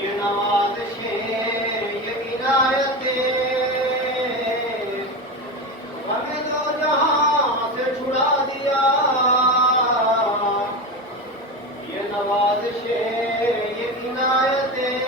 یہ نوازشیں یہ عنایتیں ہمیں دو جہاں سے چھڑا دیا. یہ نوازشیں یہ عنایتیں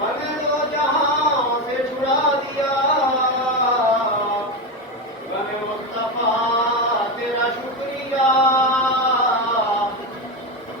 ہمیں دو جہاں سے چھڑا دیا. غم مصطفیٰ تیرا شکریہ،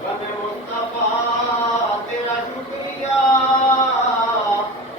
غم مصطفیٰ تیرا شکریہ،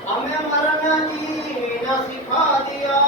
ہمیں مرنا جینا سکھا دیا.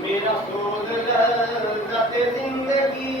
میرا سوز لذت زندگی،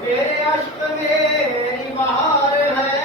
میرے عشق میری بہار ہے.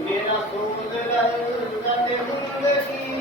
میرا سوز لذت زندگی،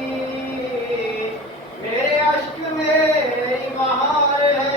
میرے عشق میری بہار ہے.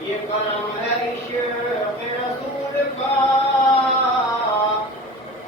یہ کرم ہے عشق رسول کا،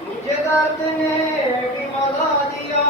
مجھے درد نے بھی مزا دیا.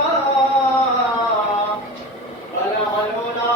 بلغ العلا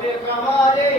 بکمالہ،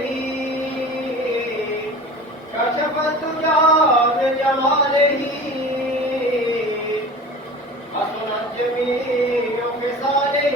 کشف الدجا بجمالہ. حسنت جمیع خصالہ،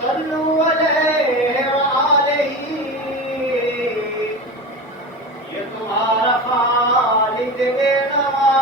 صلوا علیہ وآلہ. یہ تمہارا خالق بے نوا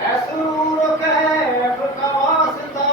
ہے، سرور و کیف کا واسطہ.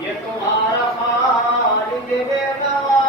یہ تمہارا خالق بے نوا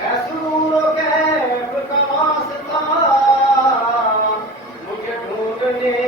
ہے، سرور و کیف کا واسطہ. مجھے ڈھونڈنے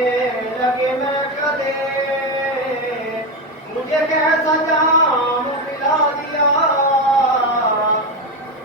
لگے میں کدے، مجھے کیسا جام پلا دیا.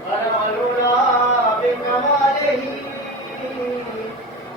بلغ العلا بکمالہ،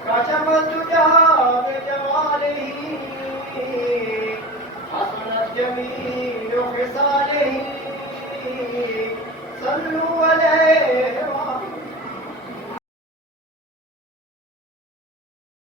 کشف الدجا